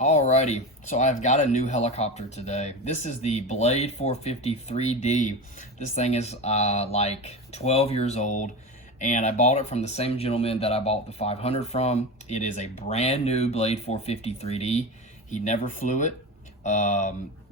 Alrighty, so I've got a new helicopter today. This is the Blade 450 3D. This thing is like 12 years old, and I bought it from the same gentleman that I bought the 500 from. It is a brand new Blade 450 3D. He never flew it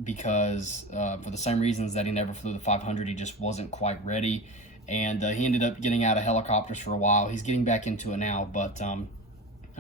because for the same reasons that he never flew the 500, he just wasn't quite ready. And he ended up getting out of helicopters for a while. He's getting back into it now, but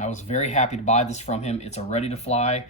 I was very happy to buy this from him. It's a ready to fly,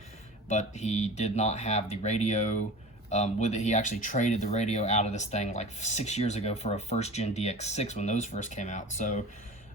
but he did not have the radio with it. He actually traded the radio out of this thing like 6 years ago for a first gen DX6 when those first came out. So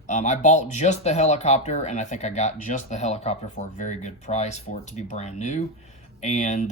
I bought just the helicopter, and I think I got just the helicopter for a very good price for it to be brand new. And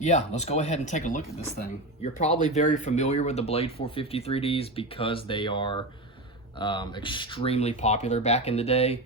yeah, let's go ahead and take a look at this thing. You're probably very familiar with the Blade 450 3Ds because they are extremely popular back in the day.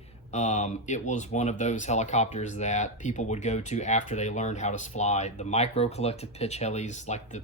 It was one of those helicopters that people would go to after they learned how to fly the micro collective pitch helis, like the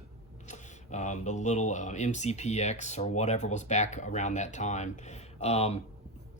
little MCPX or whatever was back around that time.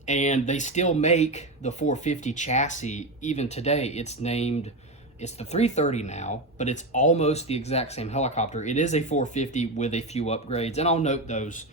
And they still make the 450 chassis even today. It's the 330 now, but it's almost the exact same helicopter. It is a 450 with a few upgrades, and I'll note those.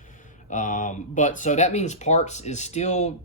But so that means parts is still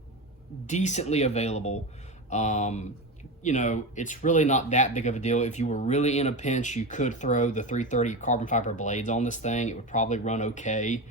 decently available. You know, it's really not that big of a deal. If you were really in a pinch, you could throw the 330 carbon fiber blades on this thing. It would probably run okay.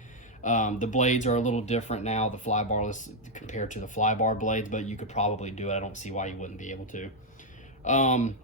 The blades are a little different now, the flybarless compared to the flybar blades, but you could probably do it. I don't see why you wouldn't be able to.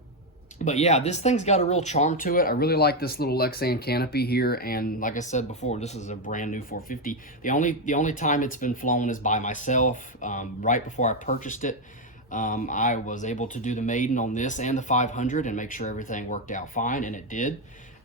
But yeah, this thing's got a real charm to it. I really like this little Lexan canopy here, and like I said before, this is a brand new 450. The only time it's been flown is by myself. Right before I purchased it, I was able to do the maiden on this and the 500 and make sure everything worked out fine, and it did.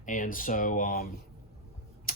And so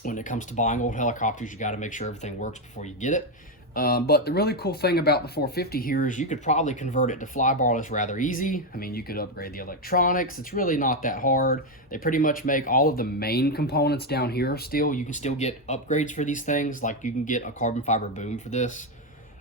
when it comes to buying old helicopters, you got to make sure everything works before you get it. But the really cool thing about the 450 here is you could probably convert it to flybarless rather easy. I mean, you could upgrade the electronics. It's really not that hard. They pretty much make all of the main components down here still. You can still get upgrades for these things. Like you can get a carbon fiber boom for this,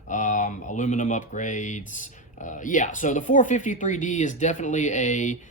aluminum upgrades. Yeah, so the 450 3D is definitely a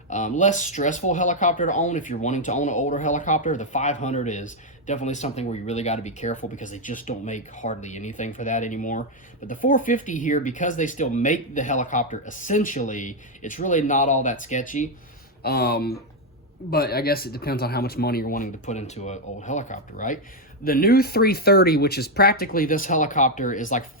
less stressful helicopter to own if you're wanting to own an older helicopter. The 500 is definitely something where you really got to be careful because they just don't make hardly anything for that anymore. But the 450 here, because they still make the helicopter essentially, it's really not all that sketchy. But I guess it depends on how much money you're wanting to put into an old helicopter, right? The new 330, which is practically this helicopter, is like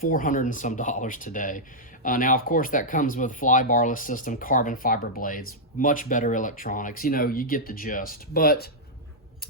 $400 and some today. Now, of course, that comes with flybarless system, carbon fiber blades, much better electronics. You know, you get the gist. But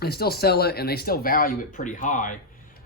they still sell it, and they still value it pretty high.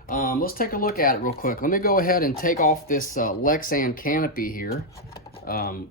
Let's take a look at it real quick. Let me go ahead and take off this Lexan canopy here,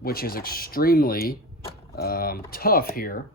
which is extremely tough here,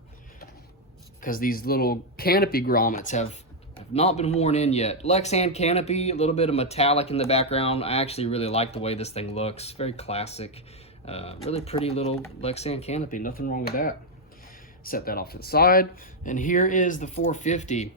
because these little canopy grommets have not been worn in yet. Lexan canopy, a little bit of metallic in the background. I actually really like the way this thing looks. Very classic. Really pretty little Lexan canopy. Nothing wrong with that. Set that off to the side. And here is the 450.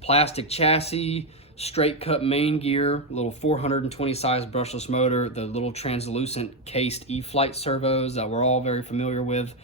Plastic chassis, straight cut main gear, little 420 size brushless motor, the little translucent cased E-flite servos that we're all very familiar with.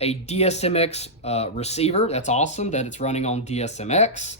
A DSMX receiver. That's awesome that it's running on DSMX.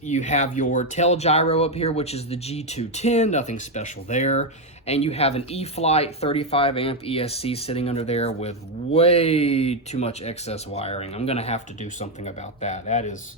You have your tail gyro up here, which is the G210, nothing special there. And you have an E-flite 35 amp ESC sitting under there with way too much excess wiring. I'm gonna have to do something about that. That is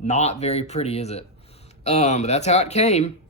not very pretty, is it? But that's how it came.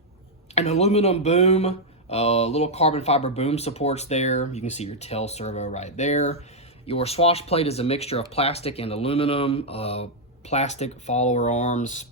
An aluminum boom, little carbon fiber boom supports there. You can see your tail servo right there. Your swash plate is a mixture of plastic and aluminum, plastic follower arms,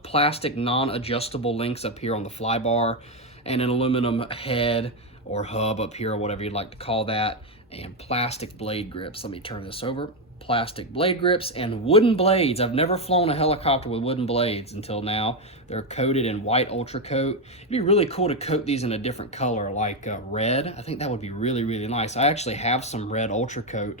plastic non-adjustable links up here on the flybar, and an aluminum head or hub up here, or whatever you'd like to call that, and plastic blade grips. Let me turn this over. Plastic blade grips and wooden blades. I've never flown a helicopter with wooden blades until now. They're coated in white ultra coat. It'd be really cool to coat these in a different color, like red. I think that would be really, really nice. I actually have some red ultra coat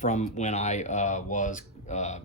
from when I was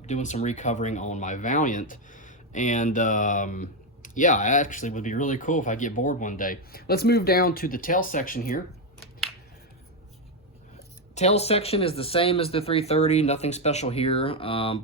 doing some recovering on my Valiant, and yeah, it actually would be really cool if I get bored one day. Let's move down to the tail section here. Tail section is the same as the 330, nothing special here.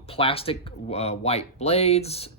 Plastic white blades,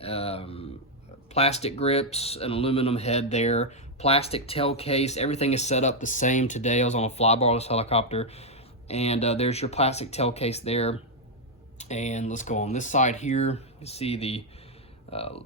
plastic grips, an aluminum head there, plastic tail case. Everything is set up the same today. I was on a flybarless helicopter, and there's your plastic tail case there. And let's go on this side here. You see the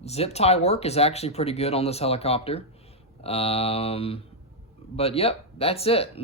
zip tie work is actually pretty good on this helicopter. But yep, that's it.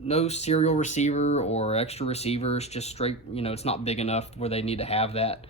No serial receiver or extra receivers, just straight, it's not big enough where they need to have that.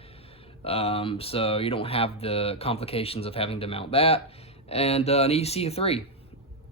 So you don't have the complications of having to mount that. And an EC3.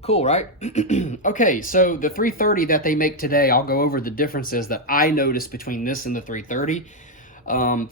Cool, right? Okay, so the 330 that they make today, I'll go over the differences that I noticed between this and the 330.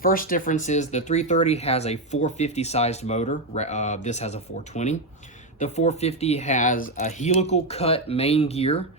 First difference is the 330 has a 450 sized motor. This has a 420. The 450 has a helical cut main gear.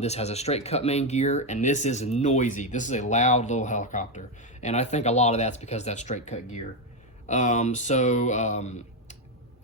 This has a straight cut main gear, and this is noisy. This is a loud little helicopter, and I think a lot of that's because that straight cut gear.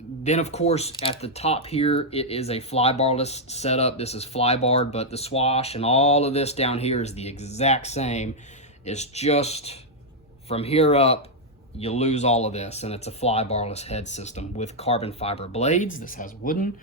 Then of course at the top here, it is a flybarless setup. This is flybarred, but the swash and all of this down here is the exact same. It's just from here up, you lose all of this, and it's a flybarless head system with carbon fiber blades. This has wooden.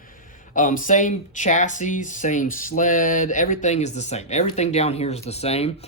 Same chassis, same sled, everything is the same. Everything down here is the same.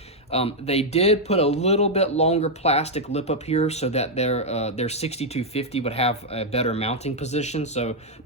They did put a little bit longer plastic lip up here so that their 6250 would have a better mounting position.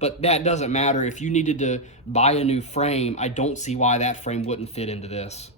But that doesn't matter. If you needed to buy a new frame, I don't see why that frame wouldn't fit into this.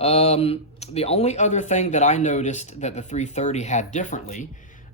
The only other thing that I noticed that the 330 had differently,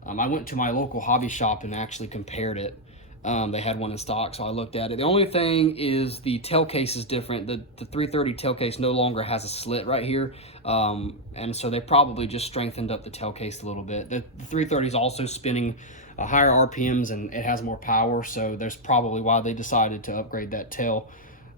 I went to my local hobby shop and actually compared it. They had one in stock, so I looked at it. The only thing is the tail case is different. The 330 tail case no longer has a slit right here, and so they probably just strengthened up the tail case a little bit. The 330 is also spinning higher RPMs, and it has more power, so there's probably why they decided to upgrade that tail.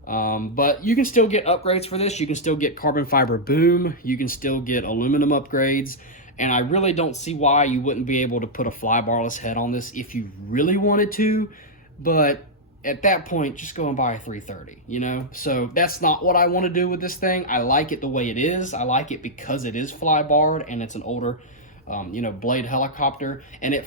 But you can still get upgrades for this. You can still get carbon fiber boom. You can still get aluminum upgrades. And I really don't see why you wouldn't be able to put a flybarless head on this if you really wanted to. But at that point, just go and buy a 330, So that's not what I want to do with this thing. I like it the way it is. I like it because it is flybarred and it's an older, blade helicopter. And it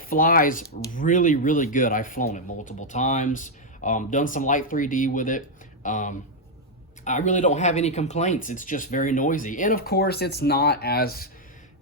flies really, really good. I've flown it multiple times. Done some light 3D with it. I really don't have any complaints. It's just very noisy. And of course, it's not as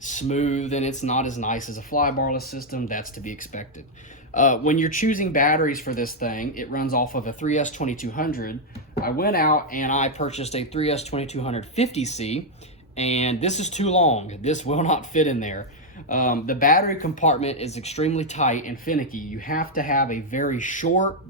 smooth and it's not as nice as a flybarless system. That's to be expected. When you're choosing batteries for this thing, it runs off of a 3S2200. I went out and I purchased a 3S2200 50C, and this is too long. This will not fit in there. The battery compartment is extremely tight and finicky. You have to have a very short,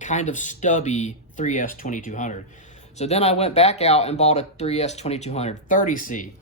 kind of stubby 3S2200. So then I went back out and bought a 3S2200 30C.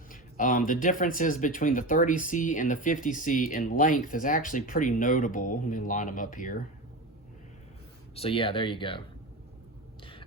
The differences between the 30C and the 50C in length is actually pretty notable. Let me line them up here. So yeah, there you go.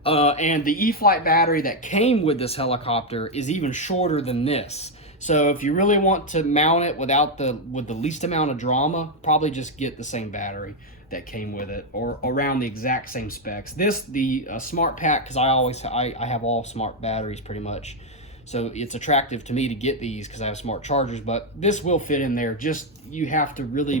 And the E-flite battery that came with this helicopter is even shorter than this. So if you really want to mount it with the least amount of drama, probably just get the same battery that came with it, or around the exact same specs. The smart pack, because I have all smart batteries pretty much. So it's attractive to me to get these because I have smart chargers, but this will fit in there. Just, you have to really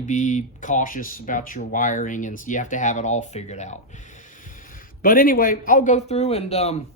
be cautious about your wiring, and you have to have it all figured out. But anyway, I'll go through and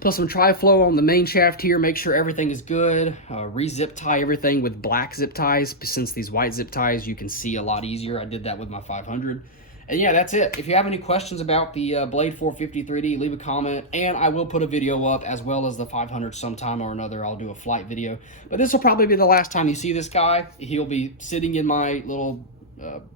put some tri-flow on the main shaft here, make sure everything is good, re-zip tie everything with black zip ties. Since these white zip ties you can see a lot easier, I did that with my 500. And yeah, that's it. If you have any questions about the Blade 450 3D, leave a comment, and I will put a video up, as well as the 500 sometime or another. I'll do a flight video. But this will probably be the last time you see this guy. He'll be sitting in my little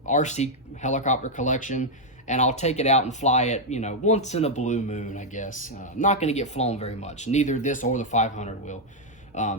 RC helicopter collection, and I'll take it out and fly it, once in a blue moon, I guess. I'm not going to get flown very much. Neither this or the 500 will.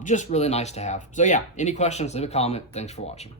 Just really nice to have. So yeah, any questions, leave a comment. Thanks for watching.